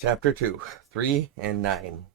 Chapter 2, 3 and 9.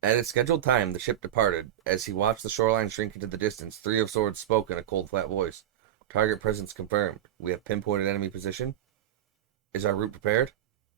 At its scheduled time, the ship departed. As he watched the shoreline shrink into the distance, Three of Swords spoke in a cold, flat voice. Target presence confirmed. We have pinpointed enemy position. Is our route prepared?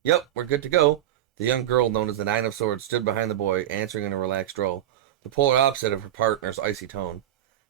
Yep, we're good to go. The young girl known as the Nine of Swords stood behind the boy, answering in a relaxed drawl, the polar opposite of her partner's icy tone.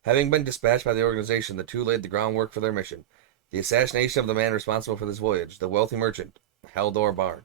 Having been dispatched by the organization, the two laid the groundwork for their mission. The assassination of the man responsible for this voyage, the wealthy merchant, Haldor Barn.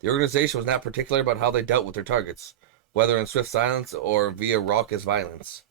The organization was not particular about how they dealt with their targets, whether in swift silence or via raucous violence.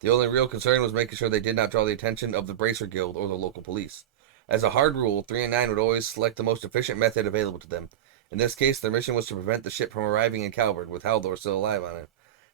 The only real concern was making sure they did not draw the attention of the Bracer Guild or the local police. As a hard rule, 3 and 9 would always select the most efficient method available to them. In this case, their mission was to prevent the ship from arriving in Calvard with Haldor still alive on it.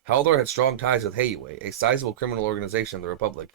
Haldor had strong ties with Heiwei, a sizable criminal organization of the Republic.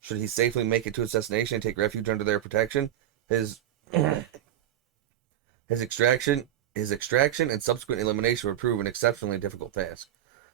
Should he safely make it to its destination and take refuge under their protection, his his extraction and subsequent elimination would prove an exceptionally difficult task.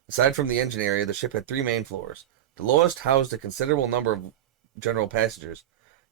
Aside from the engine area, the ship had 3 main floors. The lowest housed a considerable number of general passengers.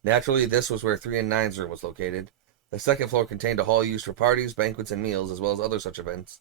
Naturally, this was where 3 and 9's room was located. The second floor contained a hall used for parties, banquets, and meals, as well as other such events.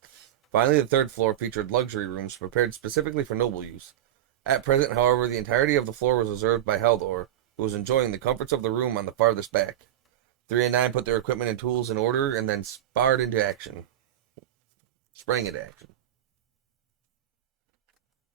Finally, the third floor featured luxury rooms prepared specifically for noble use. At present, however, the entirety of the floor was reserved by Haldor, who was enjoying the comforts of the room on the farthest back. 3 and 9 put their equipment and tools in order and then sprang into action.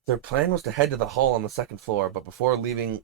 Their plan was to head to the hall on the second floor, but before leaving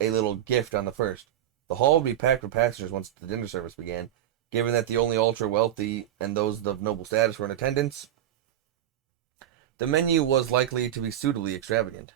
a little gift on the first. The hall would be packed with passengers once the dinner service began. Given that the only ultra-wealthy and those of noble status were in attendance, the menu was likely to be suitably extravagant.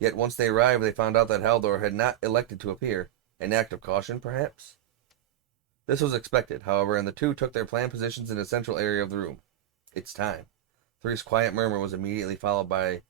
Yet once they arrived, they found out that Haldor had not elected to appear. An act of caution, perhaps? This was expected, however, and the two took their planned positions in the central area of the room. It's time. Three's quiet murmur was immediately followed by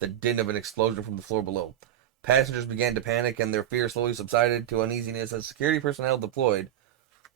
the din of an explosion from the floor below. Passengers began to panic, and their fear slowly subsided to uneasiness as security personnel deployed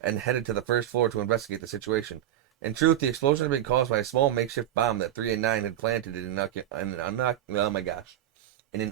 and headed to the first floor to investigate the situation. In truth, the explosion had been caused by a small makeshift bomb that 3 and 9 had planted in an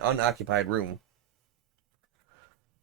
unoccupied room.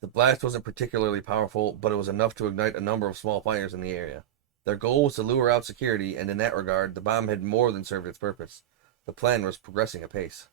The blast wasn't particularly powerful, but it was enough to ignite a number of small fires in the area. Their goal was to lure out security, and in that regard, the bomb had more than served its purpose. The plan was progressing apace.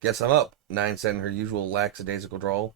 Guess I'm up, 9 said in her usual lackadaisical drawl.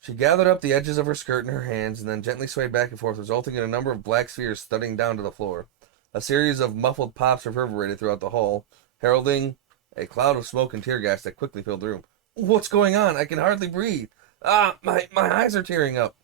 She gathered up the edges of her skirt in her hands and then gently swayed back and forth, resulting in a number of black spheres thudding down to the floor. A series of muffled pops reverberated throughout the hall, heralding a cloud of smoke and tear gas that quickly filled the room. What's going on? I can hardly breathe. My eyes are tearing up.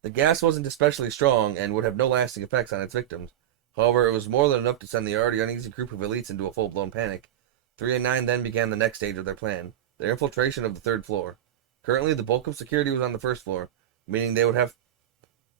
The gas wasn't especially strong and would have no lasting effects on its victims. However, it was more than enough to send the already uneasy group of elites into a full-blown panic. 3 and 9 then began the next stage of their plan, their infiltration of the third floor. Currently, the bulk of security was on the first floor, meaning they would have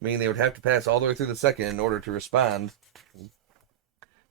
to pass all the way through the second in order to respond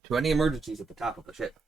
to any emergencies at the top of the ship.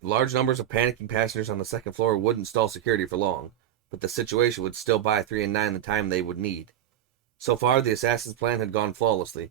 Large numbers of panicking passengers on the second floor wouldn't stall security for long, but the situation would still buy 3 and 9 the time they would need. So far, the assassin's plan had gone flawlessly.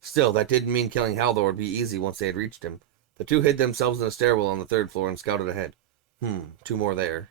Still, that didn't mean killing Haldor would be easy once they had reached him. The two hid themselves in a stairwell on the third floor and scouted ahead. 2 more there.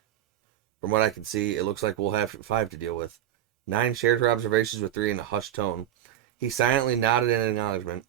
From what I can see, it looks like we'll have 5 to deal with. 9 shared her observations with 3 in a hushed tone. He silently nodded in acknowledgement.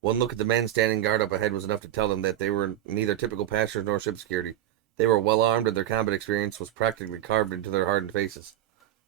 One look at the men standing guard up ahead was enough to tell them that they were neither typical passengers nor ship security. They were well armed, and their combat experience was practically carved into their hardened faces.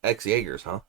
Ex-Jaegers, huh?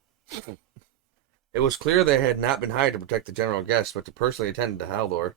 It was clear they had not been hired to protect the general guest, but to personally attend to Haldor.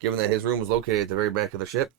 Given that his room was located at the very back of the ship,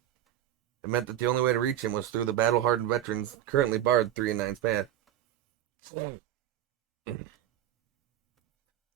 it meant that the only way to reach him was through the battle-hardened veterans currently barred 3 and 9's path.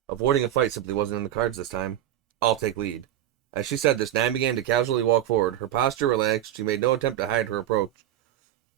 Avoiding a fight simply wasn't in the cards this time. I'll take lead. As she said this, 9 began to casually walk forward. Her posture relaxed. She made no attempt to hide her approach.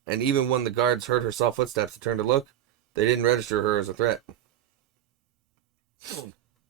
And even when the guards heard her soft footsteps and turned to look, they didn't register her as a threat.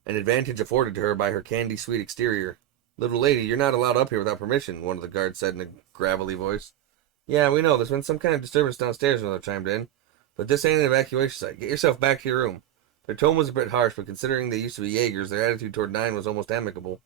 An advantage afforded to her by her candy-sweet exterior. Little lady, you're not allowed up here without permission, one of the guards said in a gravelly voice. Yeah, we know. There's been some kind of disturbance downstairs, another chimed in. But this ain't an evacuation site. Get yourself back to your room. Their tone was a bit harsh, but considering they used to be Jaegers, their attitude toward 9 was almost amicable.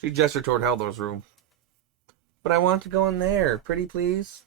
She gestured toward Haldor's room. But I want to go in there. Pretty please?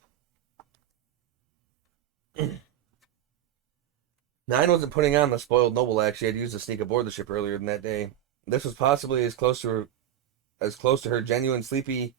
Nine wasn't putting on the spoiled noble act she had used to sneak aboard the ship earlier in that day. This was possibly as close to her genuine sleepy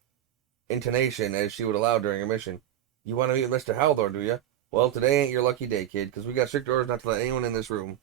intonation as she would allow during her mission. You want to meet with Mr. Haldor, do you? Well, today ain't your lucky day, kid, because we got strict orders not to let anyone in this room.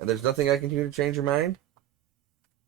And there's nothing I can do to change your mind?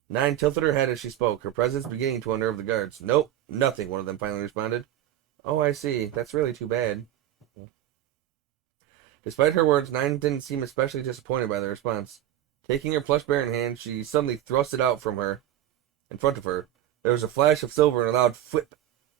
Nine tilted her head as she spoke, her presence beginning to unnerve the guards. Nope, nothing, one of them finally responded. Oh, I see. That's really too bad. Despite her words, Nine didn't seem especially disappointed by the response. Taking her plush bear in hand, she suddenly thrust it out from her, in front of her. There was a flash of silver and a loud whip,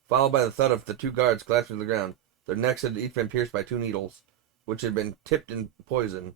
followed by the thud of the two guards collapsing to the ground. Their necks had each been pierced by two needles, which had been tipped in poison,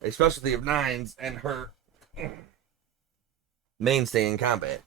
a specialty of Nine's and her mainstay in combat.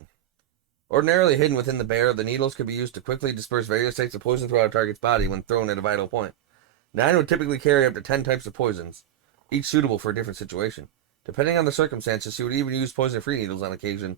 Ordinarily hidden within the bear, the needles could be used to quickly disperse various types of poison throughout a target's body when thrown at a vital point. Nine would typically carry up to 10 types of poisons, each suitable for a different situation. Depending on the circumstances, she would even use poison-free needles on occasion.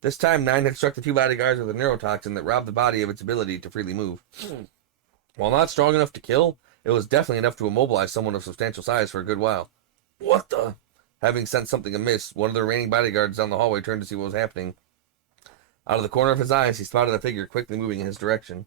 This time, Nine had struck the two bodyguards with a neurotoxin that robbed the body of its ability to freely move. While not strong enough to kill, it was definitely enough to immobilize someone of substantial size for a good while. What the? Having sensed something amiss, one of the remaining bodyguards down the hallway turned to see what was happening. Out of the corner of his eyes, he spotted a figure quickly moving in his direction.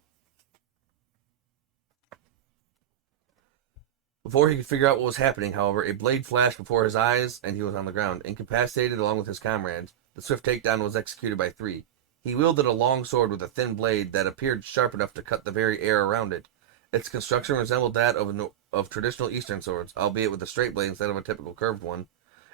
Before he could figure out what was happening, however, a blade flashed before his eyes, and he was on the ground, incapacitated along with his comrades. The swift takedown was executed by three. He wielded a long sword with a thin blade that appeared sharp enough to cut the very air around it. Its construction resembled that of traditional Eastern swords, albeit with a straight blade instead of a typical curved one.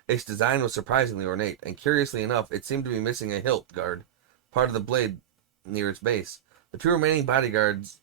Its design was surprisingly ornate, and curiously enough, it seemed to be missing a hilt guard, part of the blade near its base. The two remaining bodyguards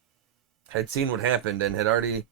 had seen what happened and had already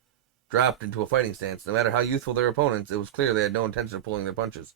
dropped into a fighting stance. No matter how youthful their opponents, it was clear they had no intention of pulling their punches.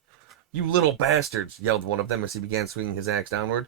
You little bastards, yelled one of them as he began swinging his axe downward.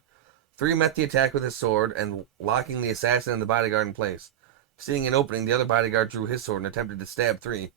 Three met the attack with his sword, and locking the assassin and the bodyguard in place. Seeing an opening, the other bodyguard drew his sword and attempted to stab Three.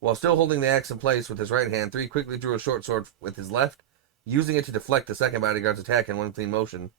While still holding the axe in place with his right hand, Three quickly drew a short sword with his left, using it to deflect the second bodyguard's attack in one clean motion.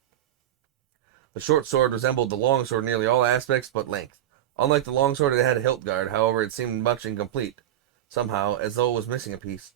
The short sword resembled the long sword in nearly all aspects but length. Unlike the longsword, it had a hilt guard. However, it seemed much incomplete, somehow, as though it was missing a piece.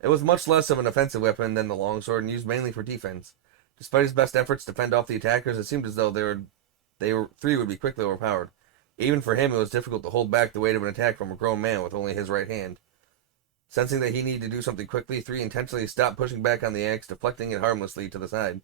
It was much less of an offensive weapon than the longsword and used mainly for defense. Despite his best efforts to fend off the attackers, it seemed as though Three would be quickly overpowered. Even for him, it was difficult to hold back the weight of an attack from a grown man with only his right hand. Sensing that he needed to do something quickly, Three intentionally stopped pushing back on the axe, deflecting it harmlessly to the side.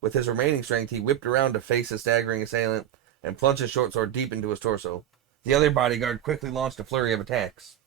With his remaining strength, he whipped around to face the staggering assailant and plunged his short sword deep into his torso. The other bodyguard quickly launched a flurry of attacks.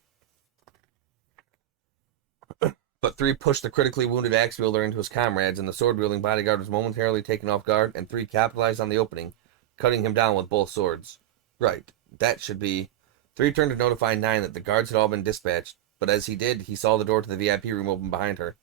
But Three pushed the critically wounded axe wielder into his comrades, and the sword-wielding bodyguard was momentarily taken off guard, and Three capitalized on the opening, cutting him down with both swords. Right, that should be... Three turned to notify Nine that the guards had all been dispatched, but as he did, he saw the door to the VIP room open behind her.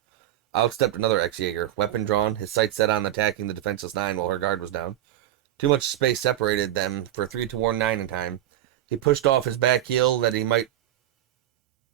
Out stepped another ex-Jaeger, weapon drawn, his sights set on attacking the defenseless Nine while her guard was down. Too much space separated them for Three to warn Nine in time. He pushed off his back heel that he might,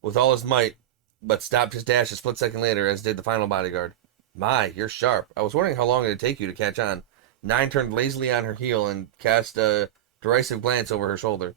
with all his might, but stopped his dash a split second later, as did the final bodyguard. My, you're sharp. I was wondering how long it'd take you to catch on. Nine turned lazily on her heel and cast a derisive glance over her shoulder.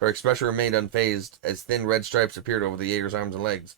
Her expression remained unfazed as thin red stripes appeared over the Jaeger's arms and legs,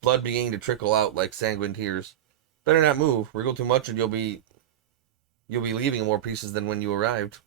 blood beginning to trickle out like sanguine tears. Better not move. Wriggle too much and you'll be leaving more pieces than when you arrived.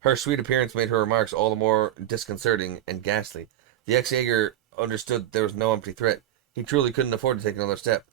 Her sweet appearance made her remarks all the more disconcerting and ghastly. The ex-Jaeger understood there was no empty threat. He truly couldn't afford to take another step.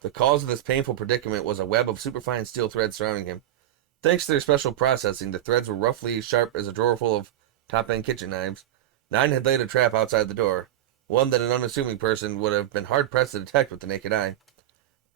The cause of this painful predicament was a web of superfine steel threads surrounding him. Thanks to their special processing, the threads were roughly sharp as a drawer full of top-end kitchen knives. Nine had laid a trap outside the door, one that an unassuming person would have been hard-pressed to detect with the naked eye.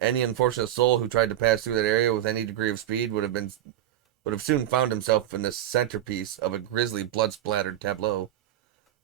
Any unfortunate soul who tried to pass through that area with any degree of speed would have soon found himself in the centerpiece of a grisly, blood-splattered tableau.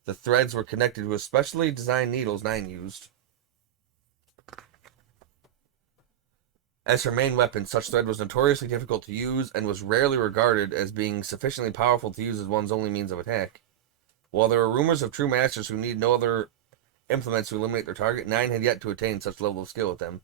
The threads were connected with specially designed needles Nine used. As her main weapon, such thread was notoriously difficult to use and was rarely regarded as being sufficiently powerful to use as one's only means of attack. While there were rumors of true masters who need no other implements to eliminate their target, Nine had yet to attain such level of skill with them.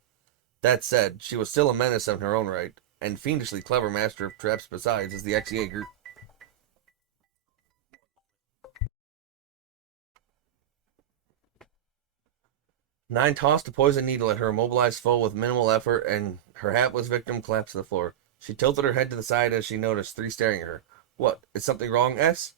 That said, she was still a menace in her own right, and fiendishly clever master of traps besides, as the ex-Jaeger. 9 tossed a poison needle at her immobilized foe with minimal effort, and her hapless victim collapsed to the floor. She tilted her head to the side as she noticed 3 staring at her. What? Is something wrong, S?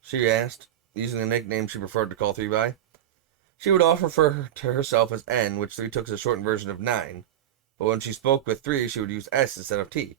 She asked, using the nickname she preferred to call 3 by. She would offer to herself as N, which 3 took as a shortened version of 9, but when she spoke with 3, she would use S instead of T.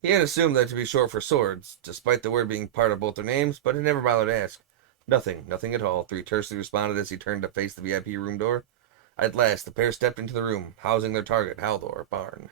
He had assumed that to be short for swords, despite the word being part of both their names, but had never bothered to ask. Nothing at all, 3 tersely responded as he turned to face the VIP room door. At last, the pair stepped into the room, housing their target, Haldor Barn.